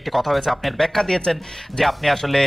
একটি কথা হয়েছে, আপনার ব্যাখ্যা দিয়েছেন যে আপনি আসলে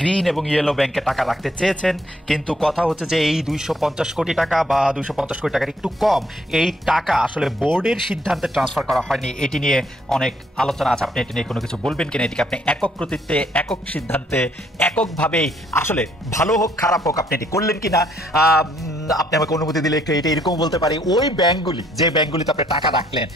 গ্রিন এবং ইয়েলো ব্যাংকে টাকা রাখতে চেয়েছেন, কিন্তু কথা হচ্ছে যে এই 250 কোটি টাকা বা 250 কোটি টাকার একটু কম, এই টাকা আসলে বোর্ডের সিদ্ধান্তে ট্রান্সফার করা হয়নি। এটি নিয়ে অনেক আলোচনা আছে, আপনি এটি নিয়ে কোনো কিছু বলবেন কিনা? এটিকে আপনি একক কর্তৃত্বে, একক সিদ্ধান্তে, এককভাবেই আসলে ভালো হোক খারাপ হোক আপনি এটি করলেন কিনা? আপনি আমাকে অনুমতি দিলে একটু এটা এরকম বলতে পারি, ওই ব্যাংকগুলি, যে ব্যাংকগুলিতে আপনি টাকা রাখলেন,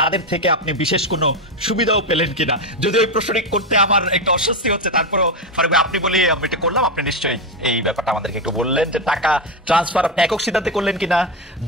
তাদের থেকে আপনি বিশেষ কোনো সুবিধাও পেলেন কিনা? যদি ওই প্রশ্নটি করতে আমার একটু অস্বস্তি হচ্ছে, তারপরেও ফারুক ভাই আপনি বলি আমি এটা করলাম, আপনি নিশ্চয়ই এই ব্যাপারটা আমাদেরকে একটু বললেন যে টাকা ট্রান্সফার আপনি একক সিদ্ধান্তে করলেন কিনা।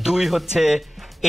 দুই হচ্ছে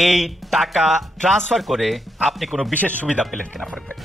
এই টাকা ট্রান্সফার করে আপনি কোনো বিশেষ সুবিধা পেলেন কিনা ফারুক ভাই?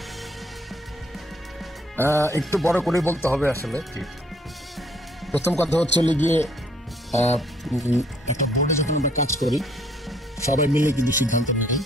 একটু বড় করে বলতে হবে আসলে। প্রথম কথা হচ্ছে গিয়ে একটা বোর্ডে যখন আমরা কাজ করি সবাই মিলে কিন্তু সিদ্ধান্ত নেই।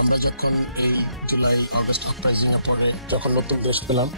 আমরা যখন এই জুলাই আগস্ট আপরাইজিং এর পরে যখন নতুন দেশ পেলাম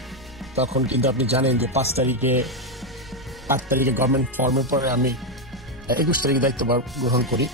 তখন কিন্তু আপনি জানেন যে 8 তারিখে গভর্নমেন্ট ফর্মের পরে আমি 21 তারিখে দায়িত্ব গ্রহণ করি।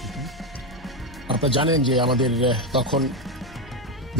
আপনারা জানেন যে আমাদের তখন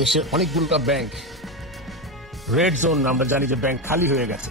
দেশের অনেকগুলো ব্যাংক রেড জোন, আমরা জানি যে ব্যাংক খালি হয়ে গেছে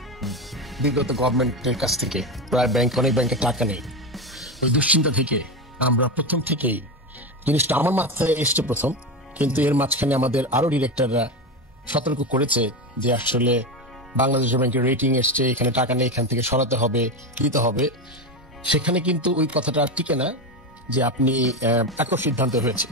বিগত গভর্নমেন্টের কাছ থেকে, প্রায় অনেক ব্যাংকে টাকা নেই। ওই দুশ্চিন্তা থেকে আমরা প্রথম থেকেই, জিনিসটা আমার মাথায় এসছে প্রথম, কিন্তু এর মাঝখানে আমাদের আরো ডিরেক্টররা সতর্ক করেছে যে আসলে বাংলাদেশ ব্যাংকের রেটিং এসছে, এখানে টাকা নেই, এখান থেকে সরাতে হবে, দিতে হবে। সেখানে কিন্তু ওই কথাটা আর টিকে না যে আপনি একক সিদ্ধান্ত হয়েছে।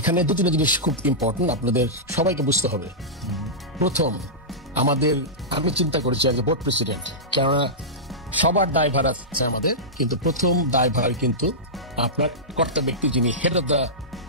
এখানে 2-3 জিনিস খুব ইম্পর্টেন্ট, আপনাদের সবাইকে বুঝতে হবে। প্রথম, আমি চিন্তা করেছি আজ বোর্ড প্রেসিডেন্ট, কেননা সবার দায়ভার আছে আমাদের, কিন্তু প্রথম দায়ভার কিন্তু আপনার কর্তা ব্যক্তি যিনি হেড অফ দ্য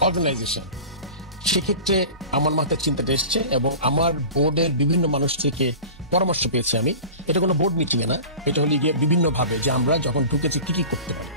অর্গানাইজেশন। সেক্ষেত্রে আমার মাথায় চিন্তাটা এসছে এবং আমার বোর্ডের বিভিন্ন মানুষ থেকে পরামর্শ পেয়েছি আমি। এটা কোনো বোর্ড মিটিং এ না, এটা হলে গিয়ে বিভিন্ন ভাবে যে আমরা যখন ঢুকেছি কি কি করতে পারি।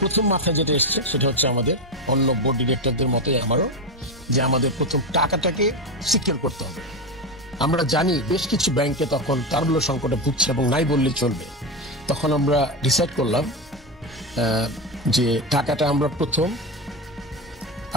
প্রথম মাথায় যেটা এসছে সেটা হচ্ছে আমাদের অন্য বোর্ড ডিরেক্টরদের মতোই আমারও, যে আমাদের প্রথম টাকাটাকে সিকিউর করতে হবে। আমরা জানি বেশ কিছু ব্যাংকে তখন তারল্য সংকটে ভুগছে এবং নাই বললে চলবে। তখন আমরা ডিসাইড করলাম যে টাকাটা আমরা প্রথম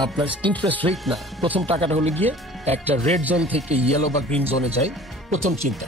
আপনার ইন্টারেস্ট রেট না, প্রথম টাকাটা হলে গিয়ে একটা রেড জোন থেকে ইয়েলো বা গ্রিন জোনে যাই, প্রথম চিন্তা।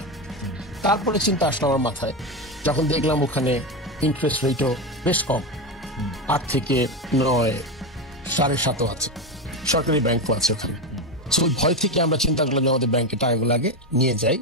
তারপরে চিন্তা আসলো আমার মাথায় যখন দেখলাম ওখানে ইন্টারেস্ট রেটও বেশ কম, 8 থেকে 9, 7.5 আছে, সরকারি ব্যাংকও আছে ওখানে। তো ওই ভয় থেকে আমরা চিন্তা করলাম যে আমাদের ব্যাংকে টাকাগুলো আগে নিয়ে যাই,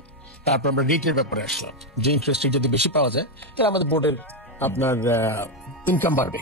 তারপর আমরা রেটের ব্যাপারে আসলাম যে ইন্টারেস্ট রেট যদি বেশি পাওয়া যায় তাহলে আমাদের বোর্ডের আপনার ইনকাম বাড়বে।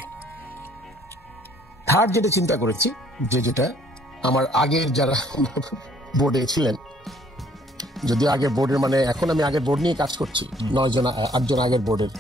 থার্ড যেটা চিন্তা করেছি, যেটা আমার আগের যারা বোর্ডে ছিলেন, যদিও আগের বোর্ডের মানে এখন আমি আগের বোর্ড নিয়ে কাজ করছি, 8 জন আগের বোর্ডের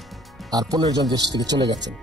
আর 15 জন দেশ থেকে চলে গেছেন,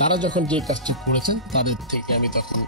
তারা যখন যে কাজটি করেছেন তাদের থেকে আমি তখন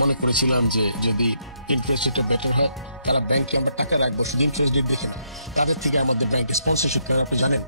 মনে করেছিলাম যে যদি ইন্টারেস্ট রেটটা বেটার হয়, তারা ব্যাংকে আমরা টাকা রাখবো শুধু ইন্টারেস্ট রেট দেখে না, তাদের থেকে আমাদের ব্যাংকে স্পন্সরশিপ করেন। আপনি জানেন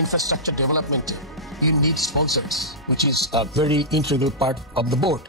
ইনফ্রাস্ট্রাকচার ডেভেলপমেন্টে you need sponsors which is a very integral part of the board.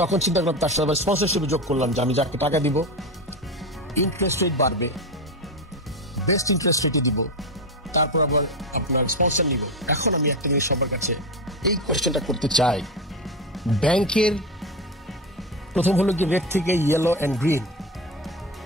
তখন চিন্তা করলাম তার সাথে স্পন্সরশিপে যোগ করলাম যে আমি যাকে টাকা দিব ইন্টারেস্ট রেট বাড়বে, বেস্ট ইন্টারেস্ট রেটে দিব, তারপর আবার আপনার স্পন্সর নিব। এখন আমি একটা জিনিস সবার কাছে এই কোয়েশ্চেনটা করতে চাই, ব্যাংকের প্রথম হলো কি রেড থেকে ইয়েলো অ্যান্ড গ্রিন,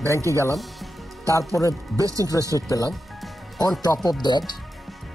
ব্যাংকে গেলাম, তারপরে বেস্ট ইন্টারেস্ট রেট পেলাম, অন টপ অফ দ্যাট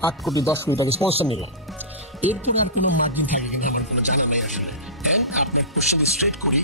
8 কোটি 10 কোটি টাকা স্পন্সর নিলাম। এরপর আর কোনো মার্জিন থাকে কিনা আমার কোনো জানা নেই আসলে। আপনার কোশ্চেন স্ট্রেট করি,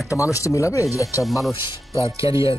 একটা মানুষ তো মিলাবে যে একটা মানুষ তার career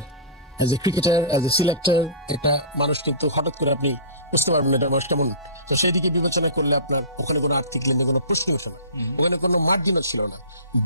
as a cricketer, as a selector, এটা মানুষ কিন্তু হঠাৎ করে আপনি বুঝতে পারবেন এটা মানুষ কেমন। তো সেই দিকে বিবেচনা করলে আপনার ওখানে কোনো আর্থিক লেনদেন কোনো প্রশ্নই ওঠে না, ওখানে কোনো মার্জিনও ছিল না,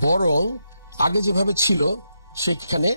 বরং আগে যেভাবে ছিল সেখানে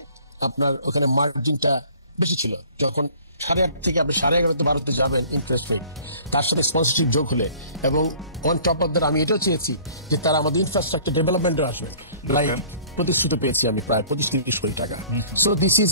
আপনার ওখানে মার্জিনটা বেশি ছিল। যখন 8.5 থেকে আপনি 11.5 12তে যাবেন ইন্টারেস্ট রেট, তার সাথে স্পন্সরশিপ যোগ হলে, এবং অন টপ অফ দ্যাট আমি এটাও চেয়েছি যে তারা আমাদের ইনফ্রাস্ট্রাকচার ডেভেলপমেন্টে আসবে, লাইক প্রতিষ্ঠিত পেয়েছি আমি প্রায় 25-30 কোটি টাকা। সো দিস ইজ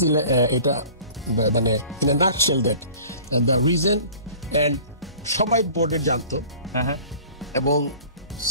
এটা মানে in a nutshell that the reason. And সবাই বোর্ডের জানতো, এবং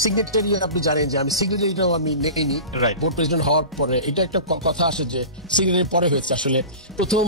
সিগনেটারি আপনি জানেন যে আমি সিগনেটারিটাও আমি নেইনি বোর্ড প্রেসিডেন্ট হওয়ার পরে। এটা একটা কথা আসে যে সিগনেটারি পরে হয়েছে, আসলে প্রথম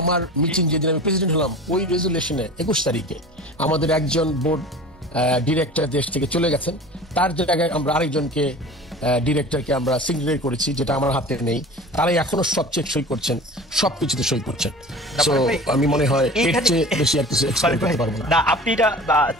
আমার মিটিং যেদিন আমি প্রেসিডেন্ট হলাম ওই রেজুলেশনে 21 তারিখে আমাদের একজন বোর্ড ডিরেক্টর দেশ থেকে চলে গেছেন, তার জায়গায় আমরা আরেকজনকে ডিরেক্টরকে আমরা সিগনেচার করেছি, যেটা আমার হাতে নেই। তারাই এখনো সব চেক সই করছেন, সবকিছুতে সই করছেন। সো আমি মনে হয় এর চেয়ে বেশি আর কিছু এক্সপ্লেইন করতে পারবো না। না, আপনি এটা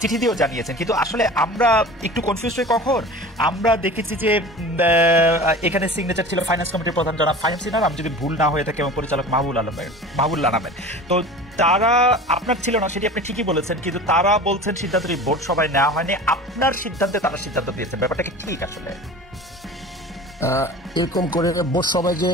চিঠি দিয়েও জানিয়েছেন, কিন্তু আসলে আমরা একটু কনফিউজ হই কখন আমরা দেখেছি যে এখানে সিগনেচার ছিল ফাইন্যান্স কমিটির প্রধান জনাব ফাহিম সিনহার, আমি যদি ভুল না হয়ে থাকে, এবং পরিচালক মাহবুবুল্লাহ আহমেদ। তো তারা আপনার ছিল না, সেটি আপনি ঠিকই বলেছেন, কিন্তু তারা বলছেন সিদ্ধান্তটি বোর্ড সভায় নেওয়া হয়নি, আপনার সিদ্ধান্তে তারা সিদ্ধান্ত দিয়েছেন। ব্যাপারটা কি ঠিক? আসলে এরকম করে বোর্ড সভায় যে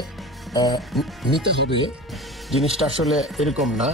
নিতে হবে জিনিসটা আসলে এরকম না।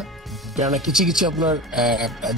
কেননা কিছু কিছু আপনার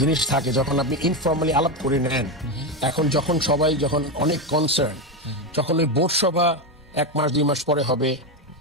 জিনিস থাকে যখন আপনি ইনফর্মালি আলাপ করে নেন। এখন যখন সবাই যখন অনেক কনসার্ন, যখন ওই বোর্ড সভা 1 মাস 2 মাস পরে হবে,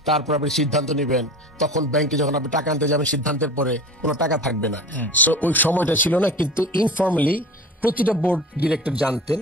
তারপর আপনি সিদ্ধান্ত নেবেন, তখন ব্যাংকে যখন আপনি টাকা আনতে যাবেন সিদ্ধান্তের পরে কোনো টাকা থাকবে না। সো ওই সময়টা ছিল না, কিন্তু ইনফর্মালি প্রতিটা বোর্ড ডিরেক্টর জানতেন।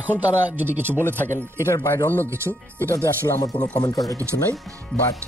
এখন তারা যদি কিছু বলে থাকেন এটার বাইরে অন্য কিছু, এটাতে আসলে আমার কোনো কমেন্ট করার কিছু নাই। বাট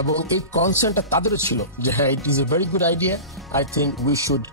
এবং এই কনসার্নটা তাদেরও ছিল যে হ্যাঁ, it is a very good idea, I think we should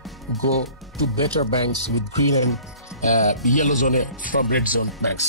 go to better banks with green and yellow জোনে ফ্রম রেড জোন ব্যাংকস।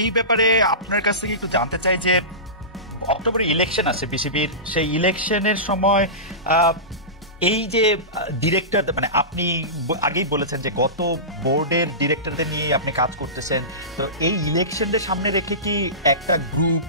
এই ব্যাপারে আপনার কাছ থেকে একটু জানতে চাই যে অক্টোবরে ইলেকশন আছে বিসিবির, সেই ইলেকশনের সময় এই যে ডিরেক্টর, মানে আপনি আগেই বলেছেন যে গত বোর্ডের ডিরেক্টরদের নিয়ে আপনি কাজ করতেছেন, তো এই ইলেকশনদের সামনে রেখে কি একটা গ্রুপ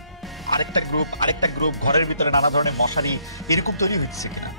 আরেকটা গ্রুপ ঘরের ভিতরে নানা ধরনের মশারি এরকম তৈরি হচ্ছে কিনা,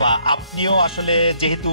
বা আপনিও আসলে যেহেতু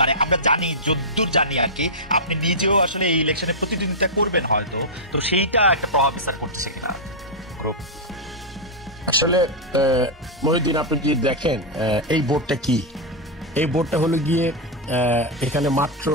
মানে আমরা জানি, যদ্দূর জানি আর কি, আপনি নিজেও আসলে এই ইলেকশনে প্রতিদ্বন্দ্বিতা করবেন হয়তো, তো সেইটা একটা প্রভাব বিস্তার করতেছে কিনা গ্রুপ? আসলে মহিউদ্দিন, আপনি যদি দেখেন এই বোর্ডটা কি, এই বোর্ডটা হলো গিয়ে এখানে মাত্র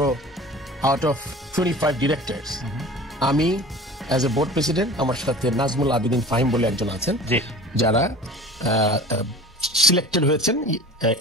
আউট অফ 25 ডিরেক্টরস আমি অ্যাজ এ বোর্ড প্রেসিডেন্ট, আমার সাথে নাজমুল আবিদিন ফাহিম বলে একজন আছেন, যারা সিলেক্টেড হয়েছেন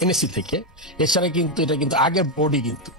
এনএসসি থেকে। এছাড়া কিন্তু এটা কিন্তু আগের বোর্ডই। কিন্তু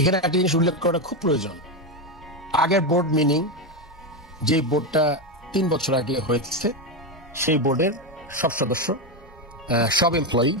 এখানে একটা জিনিস উল্লেখ করা খুব প্রয়োজন। আগের বোর্ড মিনিং যে বোর্ডটা 3 বছর আগে হয়েছে, সেই বোর্ডের সব সদস্য, সব এমপ্লয়ি,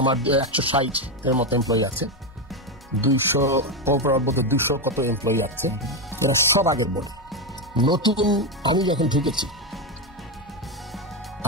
আমার 160 এর মতো এমপ্লয়ি আছে, 200 কত এমপ্লয়ি আছে, এরা সব আগের বোর্ড। নতুন আমি যখন ঢুকেছি,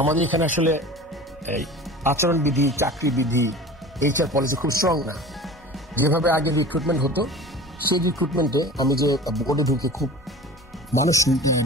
আমাদের এখানে আসলে এই আচরণবিধি, চাকরি বিধি, এইচআর পলিসি খুব স্ট্রং না। যেভাবে আগে রিক্রুটমেন্ট হতো, সেই রিক্রুটমেন্টে আমি যে বোর্ডে ঢুকে খুব মানুষ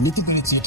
নীতি পেরেছি।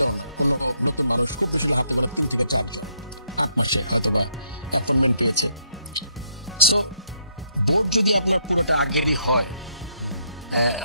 যদি আপনার পুরোটা আগেরই হয়,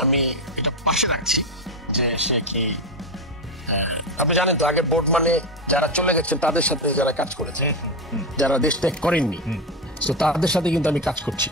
আমি এটা পাশে রাখছি যে সে কি, আপনি জানেন তো আগের বোর্ড মানে যারা চলে গেছেন তাদের সাথে যারা কাজ করেছে, যারা দেশ ত্যাগ করেননি, তো তাদের সাথে কিন্তু আমি কাজ করছি।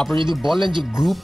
আপনি যদি বলেন যে গ্রুপ,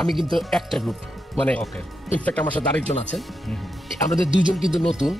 আমি কিন্তু একটা গ্রুপ, মানে ইনফ্যাক্ট আমার সাথে আরেকজন আছেন, আমাদের 2 জন কিন্তু নতুন,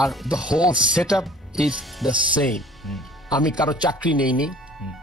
আর the whole set up is the same. আমি কারো চাকরি নেইনি,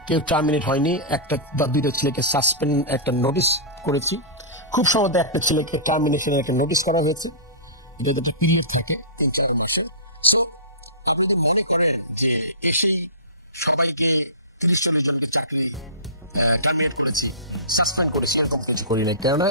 কেউ টার্মিনেট হয়নি, একটা বা 2টা ছেলেকে সাসপেন্ড একটা নোটিশ করেছি, খুব সম্ভবত একটা ছেলেকে টার্মিনেশনের একটা নোটিশ করা হয়েছে। এটা একটা পিরিয়ড থাকে 3-4 মাসে। সো আপনাদের মনে করেন যে এসেই সবাইকে 30-40 জনকে চাকরি টার্মিনেট করেছি, সাসপেন্ড করেছি, এরকম কিছু করি না। কেননা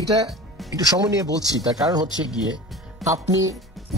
এটা একটু সময় নিয়ে বলছি, তার কারণ হচ্ছে গিয়ে আপনি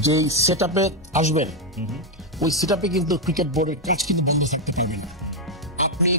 যেই সেট আপে আসবেন, ওই সেট আপে কিন্তু ক্রিকেট বোর্ডের কাজ কিন্তু বন্ধ থাকতে পারবে না। আপনি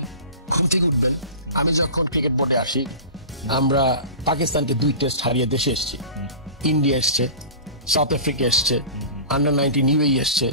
ঘুম থেকে উঠবেন। আমি যখন ক্রিকেট বোর্ডে আসি, আমরা পাকিস্তানকে 2 টেস্ট হারিয়ে দেশে এসেছি, ইন্ডিয়া এসছে, সাউথ আফ্রিকা এসছে, আন্ডার-19 ইউএই এসছে,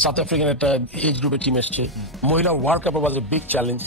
সাউথ আফ্রিকান একটা এজ গ্রুপের টিম এসছে। মহিলা world cup was a big challenge.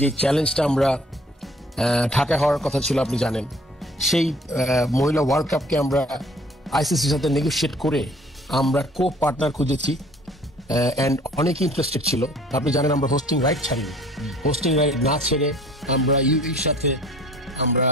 যে চ্যালেঞ্জটা আমরা ঢাকা হওয়ার কথা ছিল, আপনি জানেন, সেই মহিলা ওয়ার্ল্ড কাপকে আমরা আইসিসির সাথে নেগোশিয়েট করে আমরা কো পার্টনার খুঁজেছি, অ্যান্ড অনেক ইন্টারেস্টেড ছিল। আপনি জানেন আমরা হোস্টিং রাইট ছাড়িনি, হোস্টিং রাইট না ছেড়ে আমরা ইউএইর সাথে আমরা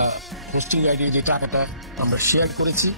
হোস্টিং রাইটের যে টাকাটা আমরা শেয়ার করেছি,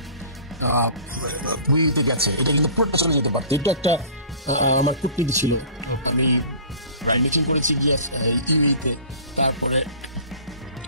উইতে গেছে, এটা কিন্তু পুরোটা চলে যেতে পারতো। এটা একটা আমার কূটনীতি ছিল। আমি মিটিং করেছি গিয়ে ইউএইতে, তারপরে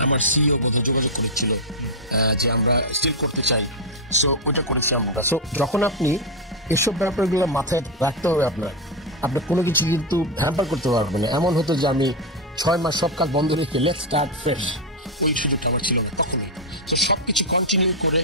আমার সিইও বোধহয় যোগাযোগ করেছিল যে আমরা স্টিল করতে চাই, সো ওইটা করেছি আমরা। সো যখন আপনি এসব ব্যাপারগুলো মাথায় রাখতে হবে, আপনার কোনো কিছু কিন্তু হ্যাম্পার করতে পারবে না। এমন হতো যে আমি 6 মাস সব কাজ বন্ধ রেখে লেটস স্টার্ট ফ্রেশ, ওই সুযোগটা আমার ছিল না তখনই। তো সবকিছু কন্টিনিউ করে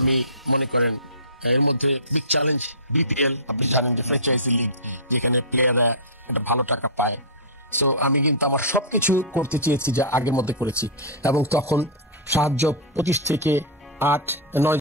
আমি মনে করেন এর মধ্যে বিগ চ্যালেঞ্জ বিপিএল, আপনি জানেন যে ফ্র্যাঞ্চাইজি লিগ, যেখানে প্লেয়াররা একটা ভালো টাকা পায়। সো আমি কিন্তু আমার সবকিছু করতে চেয়েছি, যা আগের মধ্যে করেছি, এবং তখন সাহায্য 25 থেকে 8-9